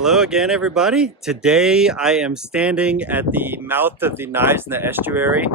Hello again, everybody. Today I am standing at the mouth of the Knysna estuary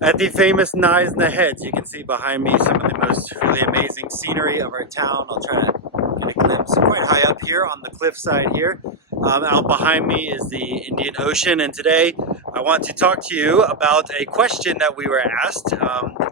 at the famous Knysna Heads. You can see behind me some of the most really amazing scenery of our town. I'll try to get a glimpse quite high up here on the cliffside here. Out behind me is the Indian Ocean, and today I want to talk to you about a question that we were asked,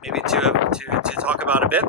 maybe to talk about a bit.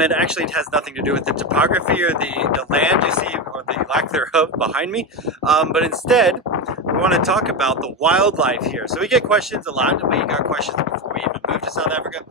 It actually has nothing to do with the topography or the land you see, or the lack thereof behind me, but instead we want to talk about the wildlife here. So we get questions a lot, and we got questions before we even moved to South Africa,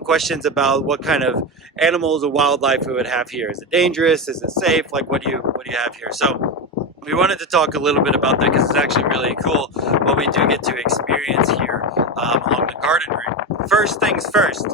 questions about what kind of animals or wildlife we would have here. Is it dangerous? Is it safe? Like, what do you have here? So we wanted to talk a little bit about that because it's actually really cool what we do get to experience here along the garden route. First things first,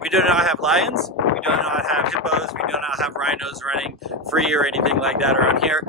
we do not have lions, we do not have hippos, we do not have rhinos running free or anything like that around here.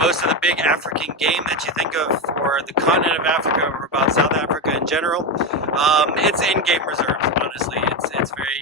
Most of the big African game that you think of for the continent of Africa or about South Africa in general, it's in game reserves, honestly. It's very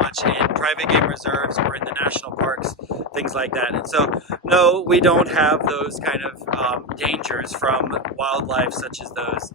much in private game reserves or in the national parks, things like that. And so, no, we don't have those kind of dangers from wildlife such as those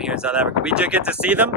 here in South Africa. We do get to see them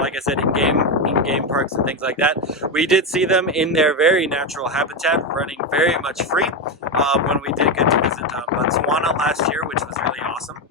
like I said, in game parks and things like that. We did see them in their very natural habitat, running very much free when we did get to visit Botswana last year, which was really awesome.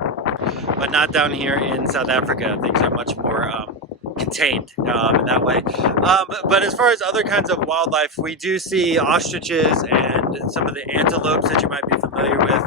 But not down here in South Africa. Things are much more contained in that way. But as far as other kinds of wildlife, we do see ostriches and some of the antelopes that you might be familiar with,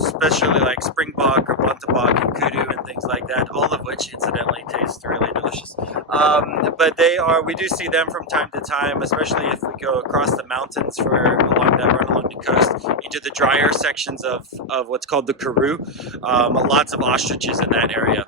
especially like springbok or bontebok and kudu and things like that, all of which incidentally taste really delicious. But we do see them from time to time, especially if we go across the mountains run along the coast into the drier sections of what's called the Karoo. Lots of ostriches in that area.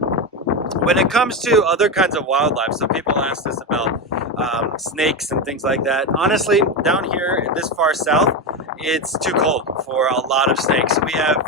When it comes to other kinds of wildlife, so people ask us about snakes and things like that. Honestly, down here, this far south, it's too cold for a lot of snakes. We have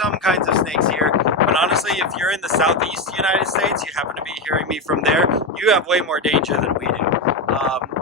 some kinds of snakes here, but honestly, if you're in the southeast United States, you happen to be hearing me from there, you have way more danger than we do.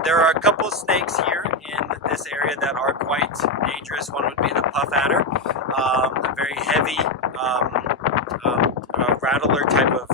There are a couple snakes here in this area that are quite dangerous. One would be the puff adder, a very heavy rattler type of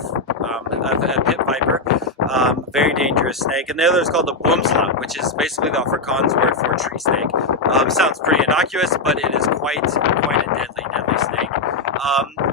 a pit viper, very dangerous snake. And the other is called the boomslang, which is basically the Afrikaans word for tree snake. Sounds pretty innocuous, but it is quite a deadly snake.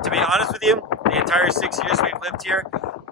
To be honest with you, the entire 6 years we've lived here,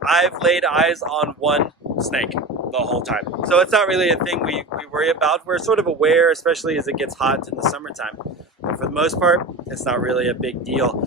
I've laid eyes on one snake the whole time. So it's not really a thing we worry about. We're sort of aware, especially as it gets hot in the summertime. But for the most part, it's not really a big deal.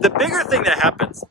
The bigger thing that happens,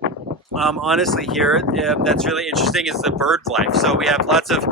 honestly, here that's really interesting is the bird life. So we have lots of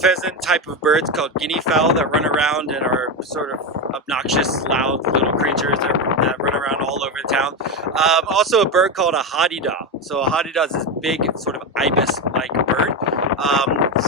pheasant type of birds called guinea fowl that run around and are sort of obnoxious, loud little creatures that run around all over town. Also a bird called a hadida. So a hadida is this big sort of ibis-like bird.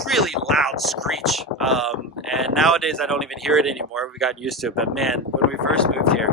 Really loud screech. And nowadays I don't even hear it anymore. We've gotten used to it. But man, when we first moved here,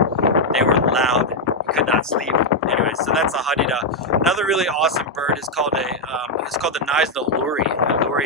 they were loud. You could not sleep. Anyway, so that's a hadida. Another really awesome bird is called the Knysna lory.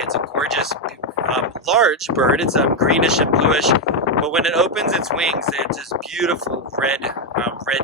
It's a gorgeous, large bird. It's greenish and bluish, but when it opens its wings, it's just beautiful red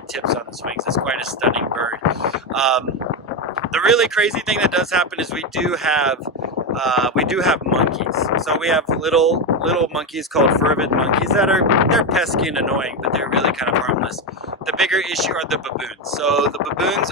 tips on its wings. It's quite a stunning bird. The really crazy thing that does happen is we do have monkeys. So we have little monkeys called fervid monkeys they're pesky and annoying, but they're really kind of harmless. The bigger issue are the baboons. So the baboons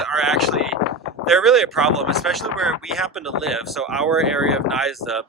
they're really a problem, especially where we happen to live. So our area of Knysna,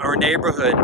our neighborhood,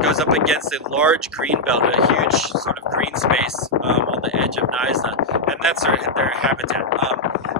goes up against a large green belt, a huge sort of green space on the edge of Knysna, and that's their habitat.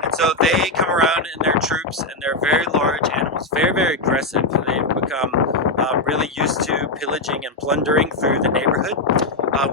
And so they come around in their troops, and they're very large animals, very, very aggressive. They've become really used to pillaging and plundering through the neighborhood.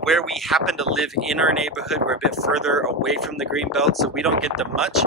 Where we happen to live in our neighborhood, we're a bit further away from the green belt, so we don't get them much.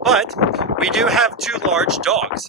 But we do have two large dogs.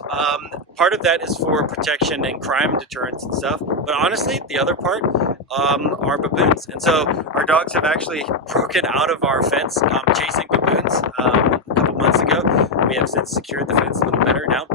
Part of that is for protection and crime deterrence and stuff, but honestly, the other part are baboons. And so our dogs have actually broken out of our fence, chasing baboons a couple months ago. We have since secured the fence a little better now.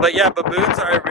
But yeah, baboons are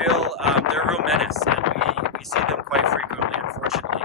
they're a real menace, and we see them quite frequently, unfortunately.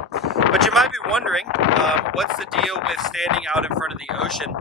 But you might be wondering, what's the deal with standing out in front of the ocean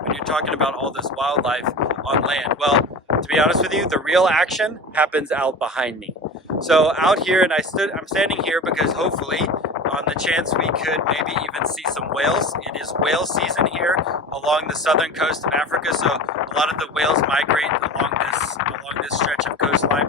when you're talking about all this wildlife on land? Well, to be honest with you, the real action happens out behind me. So out here, and I'm standing here because hopefully, on the chance we could maybe even see some whales. It is whale season here along the southern coast of Africa, so a lot of the whales migrate along this stretch of coastline.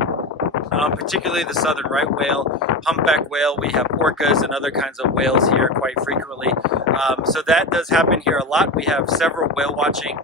Particularly the southern right whale, humpback whale. We have orcas and other kinds of whales here quite frequently. So that does happen here a lot. We have several whale watching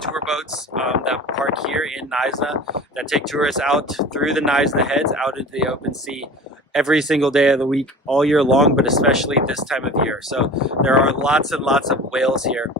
tour boats that park here in Knysna that take tourists out through the Knysna heads out into the open sea every single day of the week, all year long, but especially this time of year. So there are lots and lots of whales here.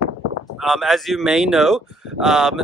As you may know,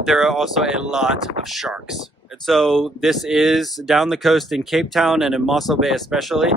there are also a lot of sharks. And so this is down the coast in Cape Town and in Mossel Bay especially,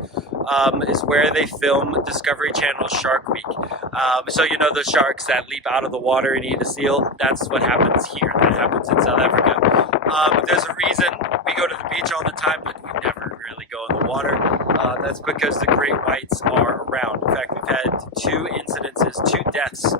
is where they film Discovery Channel's Shark Week. So you know the sharks that leap out of the water and eat a seal? That's what happens here. That happens in South Africa. There's a reason we go to the beach all the time, but we never really go in the water. That's because the great whites are around. In fact, we've had 2 deaths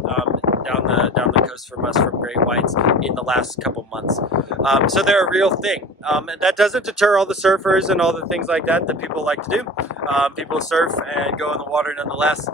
down the coast from us from great whites in the last couple months. So they're a real thing. And that doesn't deter all the surfers and all the things like that people like to do. People surf and go in the water nonetheless.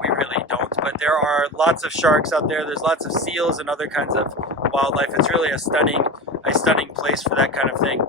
We really don't. But there are lots of sharks out there. There's lots of seals and other kinds of wildlife. It's really a stunning place for that kind of thing.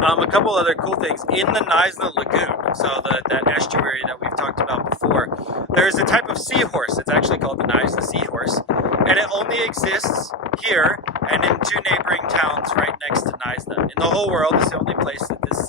A couple other cool things in the Knysna Lagoon, so that estuary that we've talked about before, there's a type of seahorse. It's actually called the Knysna seahorse, and it only exists here and in 2 neighboring towns right next to Knysna. In the whole world, it's the only place that this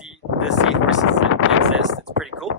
seahorse exists. It's pretty cool.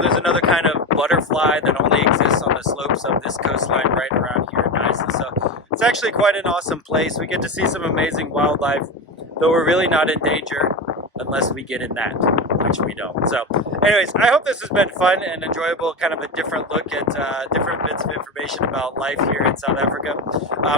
There's another kind of butterfly that only exists on the slopes of this coastline right around here in Knysna. So it's actually quite an awesome place. We get to see some amazing wildlife, though we're really not in danger unless we get in that, which we don't. So anyways, I hope this has been fun and enjoyable, kind of a different look at different bits of information about life here in South Africa.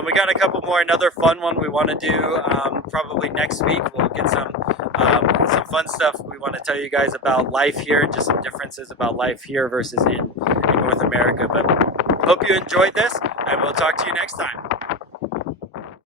We got a couple more, another fun one we want to do probably next week. We'll get some fun stuff we want to tell you guys about life here and just some differences about life here versus in North America. But hope you enjoyed this, and we'll talk to you next time.